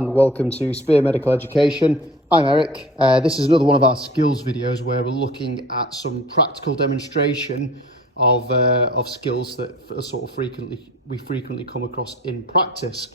and welcome to Spear Medical Education. I'm Eric. This is another one of our skills videos where we're looking at some practical demonstration of skills that we frequently come across in practice.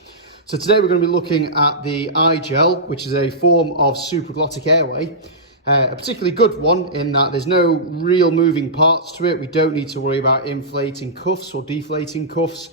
So today we're going to be looking at the iGel, which is a form of supraglottic airway. A particularly good one in that there's no real moving parts to it. We don't need to worry about inflating cuffs or deflating cuffs.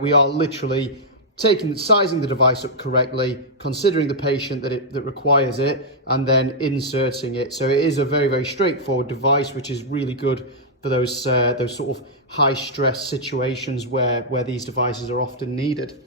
We are literally sizing the device up correctly, considering the patient that requires it, and then inserting it. So it is a very, very straightforward device, which is really good for those sort of high stress situations where these devices are often needed.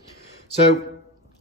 So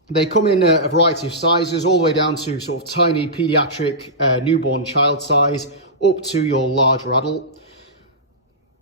they come in a variety of sizes, all the way down to sort of tiny pediatric newborn child size, up to your larger adult.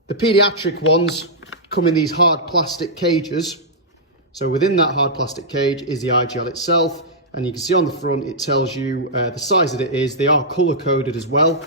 The pediatric ones come in these hard plastic cages. So within that hard plastic cage is the iGel itself, and you can see on the front it tells you the size that it is. They are color coded as well,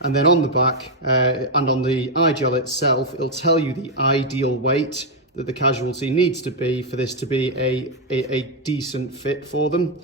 and then on the back and on the iGel itself, it'll tell you the ideal weight that the casualty needs to be for this to be a decent fit for them.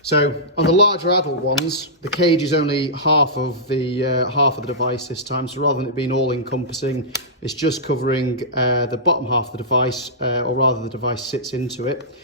So on the larger adult ones, the cage is only half of the device this time. So rather than it being all encompassing, it's just covering the bottom half of the device, or rather the device sits into it.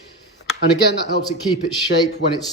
And again, that helps it keep its shape when it's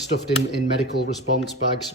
stuffed in medical response bags.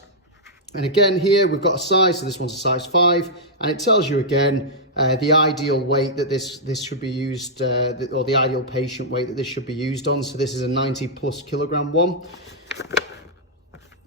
And again, here we've got a size, so this one's a size 5, and it tells you again the ideal weight that this should be used, or the ideal patient weight that this should be used on. So this is a 90+ kilogram one.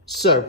So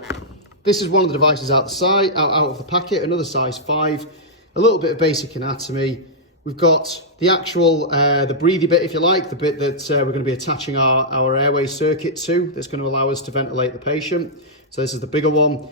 this is one of the devices out of the packet, another size 5, a little bit of basic anatomy. We've got the actual, the breathy bit, if you like, the bit that we're going to be attaching our airway circuit to, that's going to allow us to ventilate the patient. So this is the bigger one.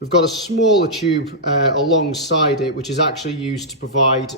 We've got a smaller tube alongside it, which is actually used to provide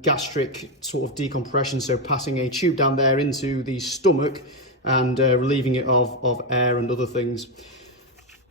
gastric sort of decompression, so passing a tube down there into the stomach and relieving it of air and other things.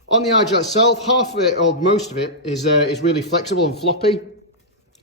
On the iGel itself, half of it, or most of it, is really flexible and floppy.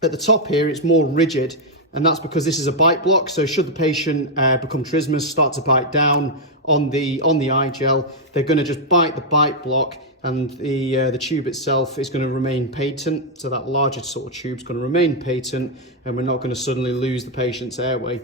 At the top here, it's more rigid, and that's because this is a bite block. So should the patient become trismus, start to bite down on the iGel, they're going to just bite the bite block, and the tube itself is going to remain patent. So that larger sort of tube is going to remain patent, and we're not going to suddenly lose the patient's airway.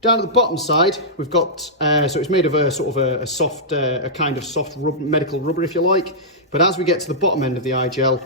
Down at the bottom side, we've got, so it's made of a sort of a soft, a kind of soft medical rubber, if you like. But as we get to the bottom end of the iGel,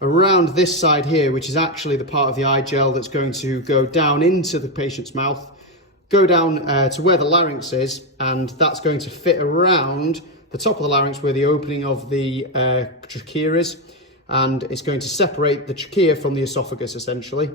around this side here, which is actually the part of the iGel that's going to go down into the patient's mouth, go down to where the larynx is, and that's going to fit around the top of the larynx where the opening of the trachea is, and it's going to separate the trachea from the esophagus, essentially.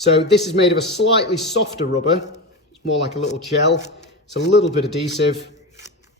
So this is made of a slightly softer rubber. It's more like a little gel. It's a little bit adhesive,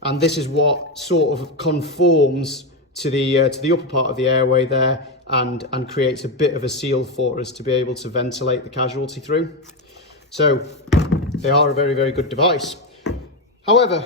and this is what sort of conforms to the upper part of the airway there, and creates a bit of a seal for us to be able to ventilate the casualty through. So they are a very, very good device. However,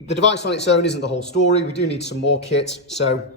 the device on its own isn't the whole story. We do need some more kit. So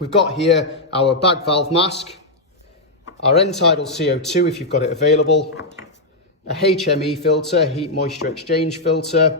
we've got here our bag valve mask, our Untitled CO2 if you've got it available, a HME filter, heat moisture exchange filter,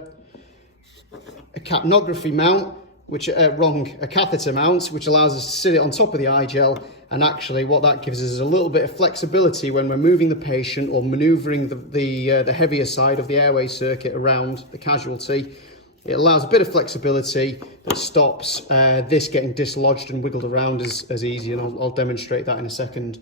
a capnography mount, a catheter mount, which allows us to sit it on top of the iGel, and actually what that gives us is a little bit of flexibility when we're moving the patient or manoeuvring the heavier side of the airway circuit around the casualty. It allows a bit of flexibility that stops this getting dislodged and wiggled around as easy, and I'll demonstrate that in a second.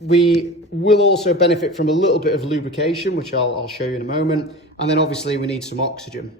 We will also benefit from a little bit of lubrication, which I'll show you in a moment, and then obviously we need some oxygen.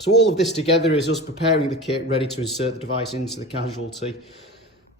So all of this together is us preparing the kit ready to insert the device into the casualty.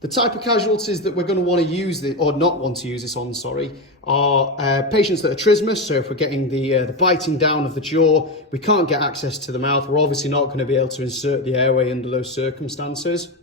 The type of casualties that we're going to want to use or not want to use this on, are patients that are trismus. So if we're getting the biting down of the jaw, we can't get access to the mouth. We're obviously not going to be able to insert the airway under those circumstances.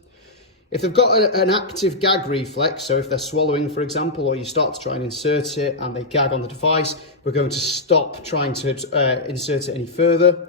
If they've got an active gag reflex, so if they're swallowing, for example, or you start to try and insert it and they gag on the device, we're going to stop trying to insert it any further.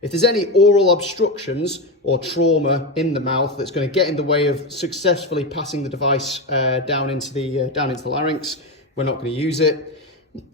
If there's any oral obstructions or trauma in the mouth that's going to get in the way of successfully passing the device down into the larynx, we're not going to use it.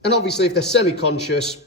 And obviously, if they're semi-conscious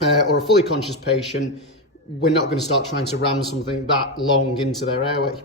or a fully conscious patient, we're not going to start trying to ram something that long into their airway.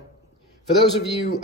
For those of you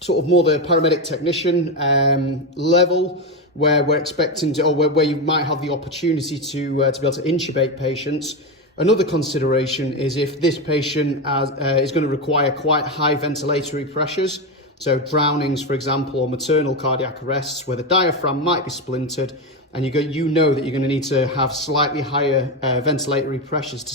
sort of more the paramedic technician level, where we're expecting to, or where you might have the opportunity to be able to intubate patients, another consideration is if this patient is going to require quite high ventilatory pressures, so drownings, for example, or maternal cardiac arrests where the diaphragm might be splintered, and you know that you're going to need to have slightly higher ventilatory pressures to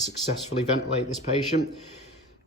successfully ventilate this patient.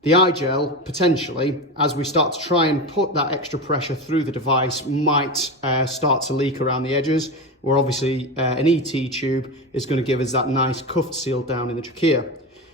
The iGel, potentially, as we start to try and put that extra pressure through the device, might start to leak around the edges, where obviously an ET tube is going to give us that nice cuffed seal down in the trachea.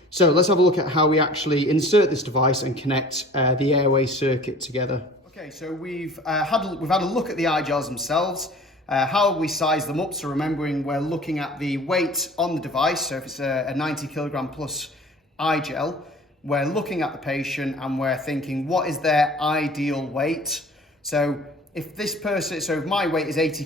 So let's have a look at how we actually insert this device and connect the airway circuit together. Okay, so we've had a look at the iGels themselves, how we size them up. So remembering we're looking at the weight on the device. So if it's a 90 kilogram plus iGel, we're looking at the patient and we're thinking, what is their ideal weight? So if my weight is 80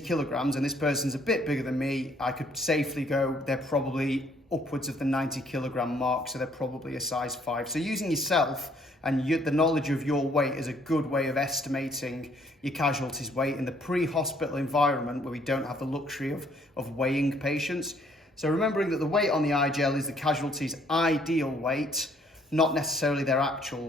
kilograms and this person's a bit bigger than me, I could safely go, they're probably upwards of the 90 kilogram mark, so they're probably a size 5. So using yourself and the knowledge of your weight is a good way of estimating your casualty's weight in the pre-hospital environment where we don't have the luxury of weighing patients. So remembering that the weight on the iGel is the casualty's ideal weight, not necessarily their actual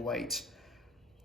weight.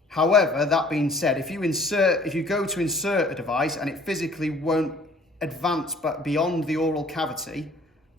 However, that being said, if you go to insert a device and it physically won't advance but beyond the oral cavity,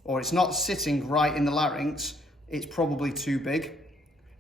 or it's not sitting right in the larynx, it's probably too big.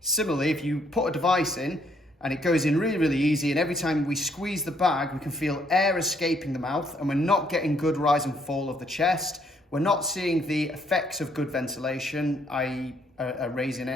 Similarly, if you put a device in and it goes in really, really easy, and every time we squeeze the bag, we can feel air escaping the mouth, and we're not getting good rise and fall of the chest, we're not seeing the effects of good ventilation, i.e. a raising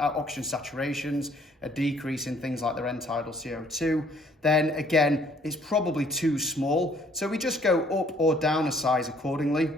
oxygen saturations, a decrease in things like their end-tidal CO2, then again, it's probably too small. So we just go up or down a size accordingly.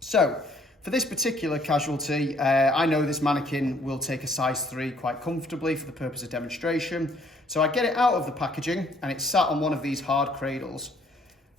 So for this particular casualty, I know this mannequin will take a size 3 quite comfortably for the purpose of demonstration. So I get it out of the packaging and it's sat on one of these hard cradles.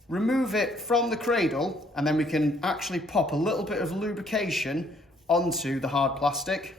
Remove it from the cradle and then we can actually pop a little bit of lubrication onto the hard plastic.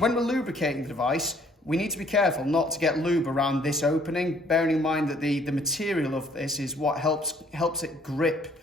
When we're lubricating the device, we need to be careful not to get lube around this opening, bearing in mind that the material of this is what helps it grip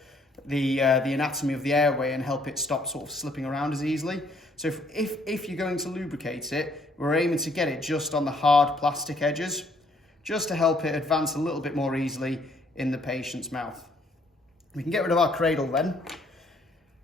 the anatomy of the airway and help it stop sort of slipping around as easily. So if you're going to lubricate it, we're aiming to get it just on the hard plastic edges, just to help it advance a little bit more easily in the patient's mouth. We can get rid of our cradle then.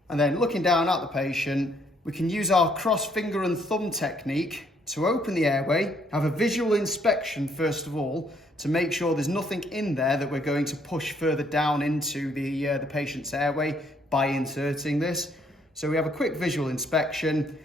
And then looking down at the patient, we can use our cross finger and thumb technique to open the airway, have a visual inspection first of all, to make sure there's nothing in there that we're going to push further down into the patient's airway by inserting this. So we have a quick visual inspection,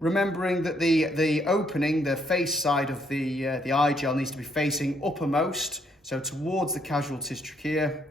remembering that the opening, the face side of the iGel needs to be facing uppermost, so towards the casualty's trachea,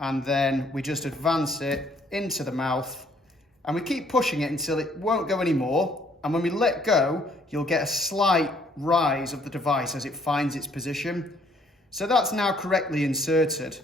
and then we just advance it into the mouth and we keep pushing it until it won't go anymore, and when we let go you'll get a slight rise of the device as it finds its position. So that's now correctly inserted.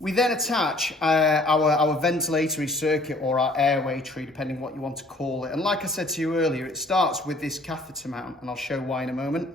We then attach our ventilatory circuit or our airway tree, depending what you want to call it, and like I said to you earlier, it starts with this catheter mount and I'll show why in a moment.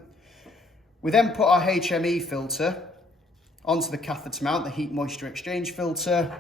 We then put our HME filter onto the catheter mount, the heat moisture exchange filter,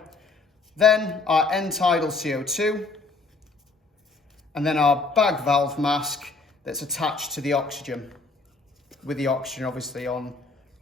then our end-tidal CO2, and then our bag valve mask that's attached to the oxygen, with the oxygen obviously on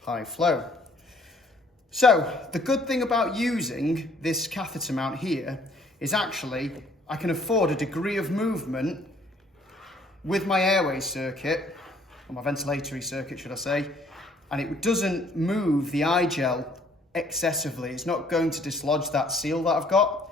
high flow. So the good thing about using this catheter mount here is actually I can afford a degree of movement with my airway circuit, or my ventilatory circuit should I say, and it doesn't move the iGel excessively. It's not going to dislodge that seal that I've got.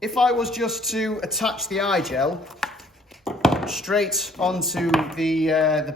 If I was just to attach the iGel straight onto the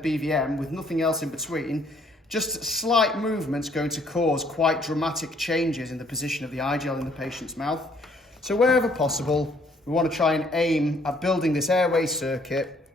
BVM with nothing else in between, just slight movement's going to cause quite dramatic changes in the position of the iGel in the patient's mouth. So wherever possible, we want to try and aim at building this airway circuit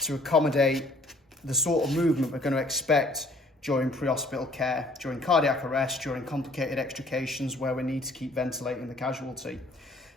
to accommodate the sort of movement we're going to expect during pre-hospital care, during cardiac arrest, during complicated extrications where we need to keep ventilating the casualty.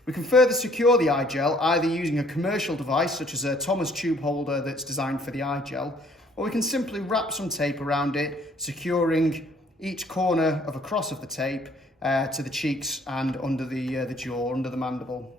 We can further secure the iGel either using a commercial device such as a Thomas tube holder that's designed for the iGel, or we can simply wrap some tape around it, securing each corner of a cross of the tape to the cheeks and under the jaw, under the mandible.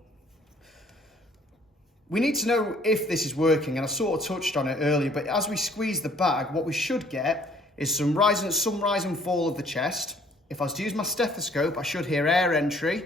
We need to know if this is working, and I sort of touched on it earlier, but as we squeeze the bag, what we should get is some rise and fall of the chest. If I was to use my stethoscope, I should hear air entry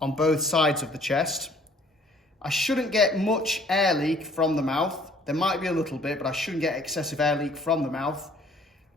on both sides of the chest. I shouldn't get much air leak from the mouth. There might be a little bit, but I shouldn't get excessive air leak from the mouth.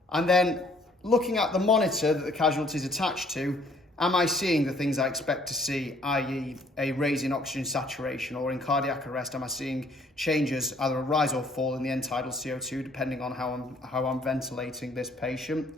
And then looking at the monitor that the casualty is attached to, am I seeing the things I expect to see, i.e. a raise in oxygen saturation, or in cardiac arrest, am I seeing changes, either a rise or fall in the end-tidal CO2, depending on how I'm ventilating this patient.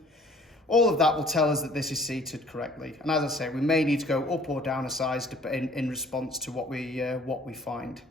All of that will tell us that this is seated correctly. And as I say, we may need to go up or down a size in response to what we find.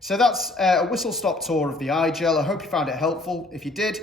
So that's a whistle-stop tour of the iGel. I hope you found it helpful. If you did,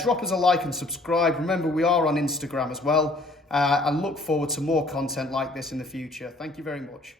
drop us a like and subscribe. Remember, we are on Instagram as well. And look forward to more content like this in the future. Thank you very much.